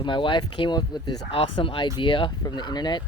So my wife came up with this awesome idea from the internet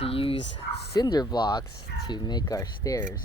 to use cinder blocks to make our stairs.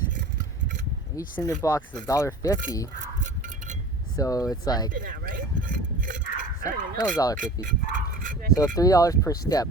Each cinder block is $1.50, so it's like Now, right? that was $1.50. Okay. So $3 per step.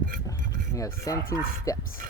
We have 17 steps.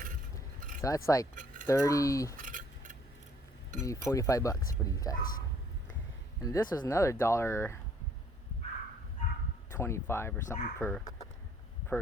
So that's like 30, maybe 45 bucks for these guys. And this was another $1.25 or something per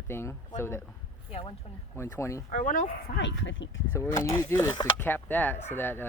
thing. So that Yeah, 120. 120. Or 105, I think. So what we're gonna do is to cap that so that you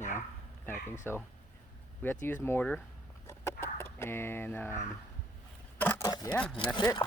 know, kind of thing. So we have to use mortar, and yeah, and that's it.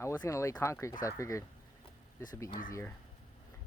I was gonna lay concrete because I figured this would be easier.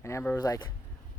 And Amber was like,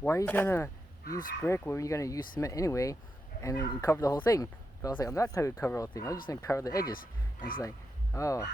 "Why are you gonna use brick when you're gonna use cement anyway, and then cover the whole thing?" But I was like, "I'm not gonna cover the whole thing. I'm just gonna cover the edges." And she's like, "Oh."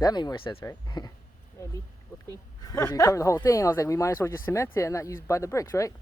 That made more sense, right? Maybe. We'll see. Because if you cover the whole thing, I was like, we might as well just cement it and not use by the bricks, right?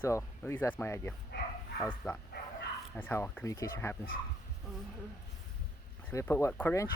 So at least that's my idea. That was thought. That's how communication happens. Mm-hmm. So we put what, quarter inch?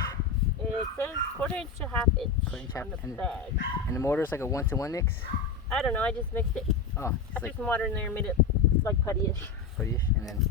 It says quarter-inch to half-inch on the bag. And the mortar is like a 1-to-1 mix? I don't know. I just mixed it. Oh, I it's threw like some water in there and made it like putty-ish. putty-ish, and then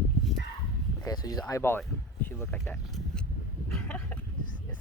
okay, so you just eyeball it. It should look like that.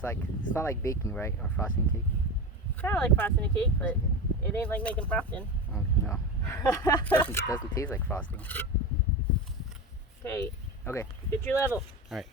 It's not like baking, right, or frosting cake. Kind of like frosting a cake, but it ain't like making frosting. Oh no, doesn't taste like frosting. Okay. Okay. Get your level. All right.